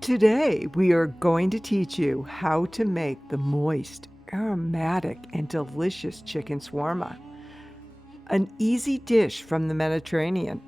Today, we are going to teach you how to make the moist, aromatic, and delicious chicken shawarma, an easy dish from the Mediterranean.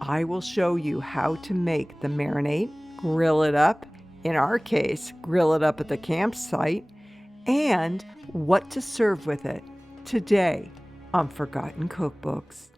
I will show you how to make the marinade, grill it up, in our case, grill it up at the campsite, and what to serve with it today on Forgotten Cookbooks.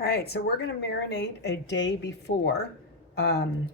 All right, so we're going to marinate a day before, and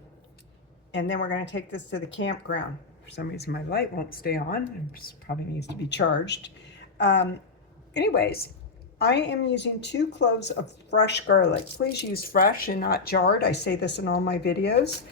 then we're going to take this to the campground. For some reason, my light won't stay on. It probably needs to be charged. Anyways, I am using 2 cloves of fresh garlic. Please use fresh and not jarred. I say this in all my videos.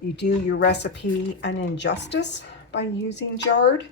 You do your recipe an injustice by using jarred.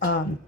You're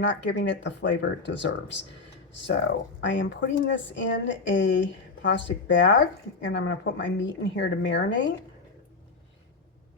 not giving it the flavor it deserves. So I am putting this in a plastic bag, and I'm going to put my meat in here to marinate.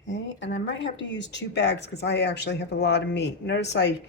Okay, and I might have to use 2 bags because I actually have a lot of meat. Notice I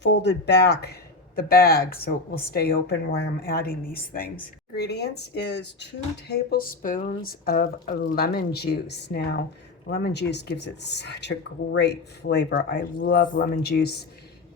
folded back the bag so it will stay open while I'm adding these things. Ingredients is 2 tablespoons of lemon juice. Now, lemon juice gives it such a great flavor. I love lemon juice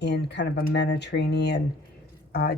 in kind of a Mediterranean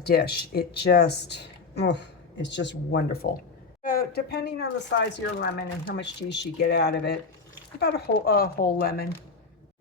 dish. It's just wonderful. So depending on the size of your lemon and how much juice you get out of it, about a whole lemon.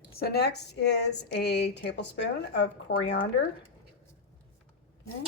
So next is a tablespoon of coriander. Okay.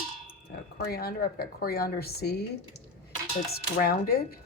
So coriander, I've got coriander seed that's grounded.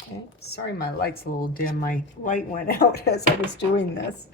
Okay. Sorry, my light's a little dim. My light went out as I was doing this.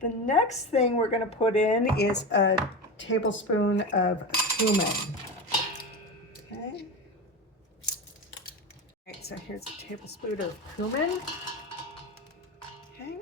The next thing we're going to put in is a tablespoon of cumin. Okay. All right, so here's a tablespoon of cumin. Okay.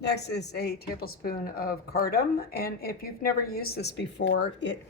Next is a tablespoon of cardamom, and if you've never used this before, it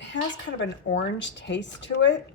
has kind of an orange taste to it.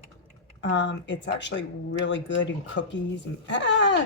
It's actually really good in cookies and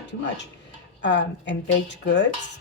too much, and baked goods.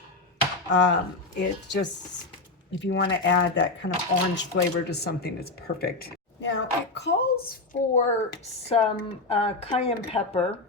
It just, if you want to add that kind of orange flavor to something, it's perfect. Now it calls for some cayenne pepper,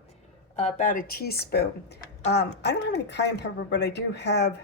about a teaspoon. I don't have any cayenne pepper, but I do have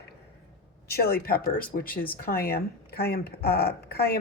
chili peppers, which is cayenne. Cayenne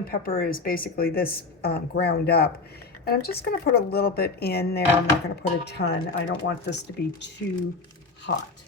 pepper is basically this ground up. And I'm just going to put a little bit in there. I'm not going to put a ton. I don't want this to be too hot.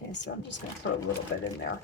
Okay, so I'm just going to put a little bit in there.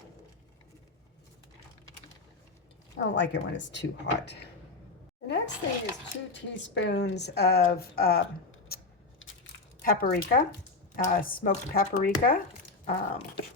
I don't like it when it's too hot. The next thing is 2 teaspoons of paprika, smoked paprika.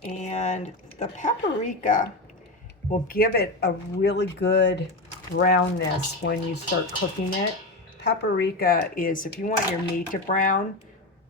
And the paprika will give it a really good brownness when you start cooking it. Paprika is, if you want your meat to brown,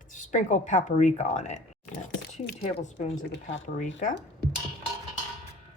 sprinkle paprika on it. That's 2 tablespoons of the paprika.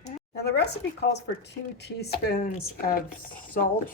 Okay. Now the recipe calls for 2 teaspoons of salt.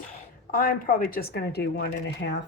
I'm probably just going to do 1.5.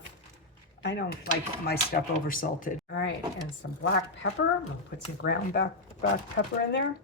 I don't like my stuff over salted. All right, and some black pepper. I'm going to put some ground black pepper in there.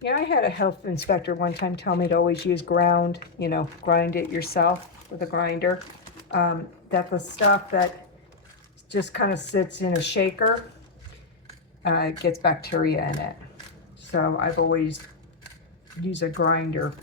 Yeah, I had a health inspector one time tell me to always use ground, grind it yourself with a grinder. That the stuff that just kind of sits in a shaker gets bacteria in it. So I've always used a grinder.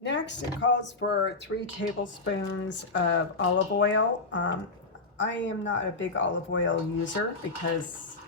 Next, it calls for 3 tablespoons of olive oil. I am not a big olive oil user because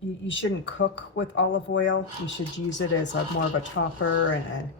you shouldn't cook with olive oil. You should use it as more of a topper and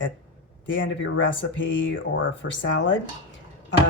at the end of your recipe or for salad.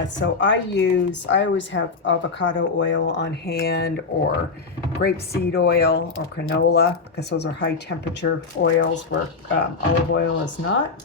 So I always have avocado oil on hand, or grapeseed oil, or canola, because those are high temperature oils where olive oil is not.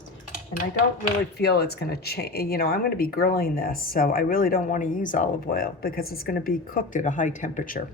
And I don't really feel it's going to change. I'm going to be grilling this, so I really don't want to use olive oil because it's going to be cooked at a high temperature.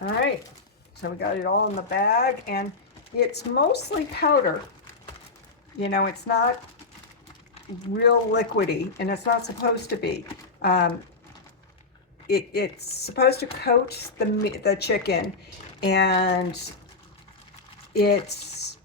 All right, so we got it all in the bag, and it's mostly powder. It's not real liquidy, and it's not supposed to be. It's supposed to coat the chicken, and it's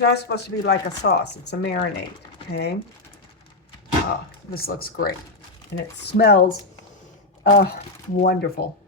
not supposed to be like a sauce. It's a marinade, okay? Oh, this looks great. And it smells wonderful.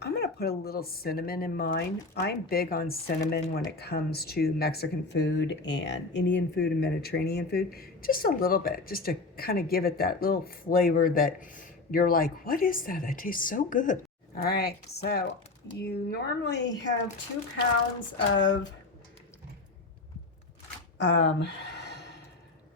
I'm gonna put a little cinnamon in mine. I'm big on cinnamon when it comes to Mexican food and Indian food and Mediterranean food. Just a little bit, just to kind of give it that little flavor that you're like, what is that? That tastes so good. All right, so you normally have 2 pounds of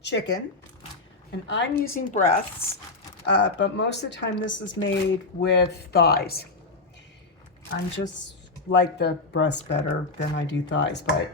chicken, and I'm using breasts, but most of the time this is made with thighs. I'm just like the breast better than I do thighs, but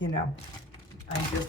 you know, I just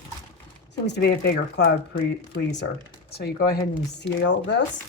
seems to be a bigger crowd pleaser. So you go ahead and seal this.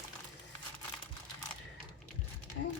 Okay.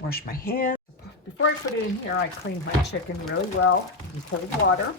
Wash my hands. Before I put it in here, I cleaned my chicken really well in cold water.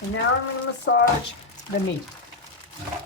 And now I'm going to massage the meat.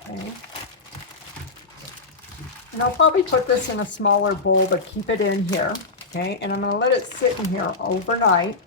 Okay. And I'll probably put this in a smaller bowl, but keep it in here. Okay. And I'm going to let it sit in here overnight.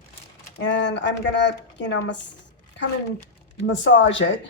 And I'm going to, you know, come and massage it,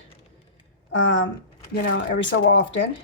you know, every so often.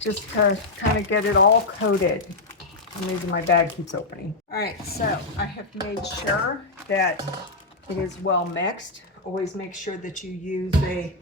Just to kind of get it all coated. For some reason my bag keeps opening. All right, so I have made sure that it is well mixed. Always make sure that you use a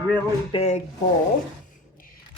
really big bowl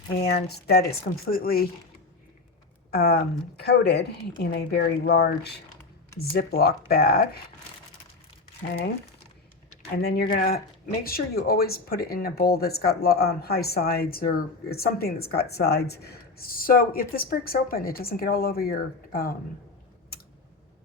and that it's completely coated in a very large Ziploc bag. Okay, and then you're gonna make sure you always put it in a bowl that's got high sides, or something that's got sides. So if this breaks open, it doesn't get all over your,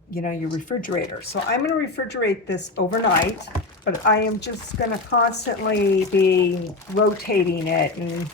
you know, your refrigerator. So I'm going to refrigerate this overnight, but I am just going to constantly be rotating it and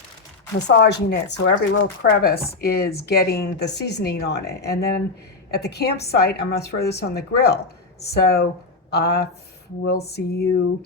massaging it so every little crevice is getting the seasoning on it. And then at the campsite, I'm going to throw this on the grill. So we'll see you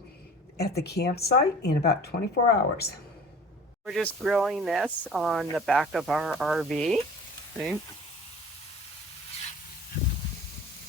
at the campsite in about 24 hours. We're just grilling this on the back of our RV. Okay.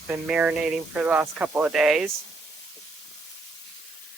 Been marinating for the last couple of days.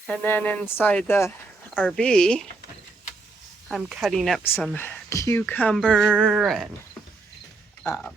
And then inside the RV, I'm cutting up some cucumber and got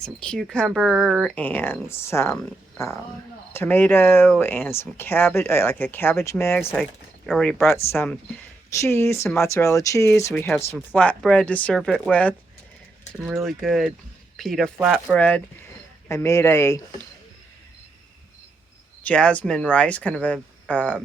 some cucumber and some tomato and some cabbage, like a cabbage mix. I already brought some cheese, some mozzarella cheese. We have some flatbread to serve it with. Some really good pita flatbread. I made a jasmine rice, kind of a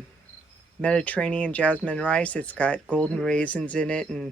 Mediterranean jasmine rice. It's got golden raisins in it and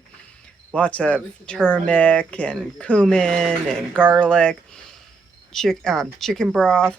lots of turmeric and cumin and garlic. Chicken broth.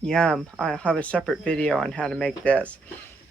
Yum. I'll have a separate video on how to make this.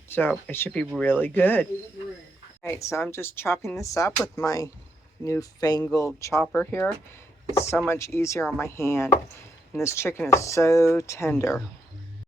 So it should be really good. All right, so I'm just chopping this up with my newfangled chopper here. It's so much easier on my hand. And this chicken is so tender.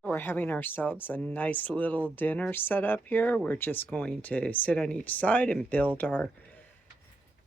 We're having ourselves a nice little dinner set up here. We're just going to sit on each side and build our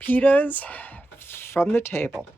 pitas from the table.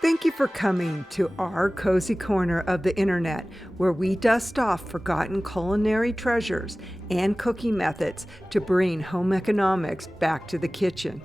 Thank you for coming to our cozy corner of the internet, where we dust off forgotten culinary treasures and cooking methods to bring home economics back to the kitchen.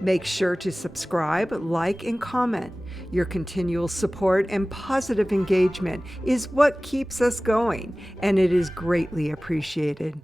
Make sure to subscribe, like, and comment. Your continual support and positive engagement is what keeps us going, and it is greatly appreciated.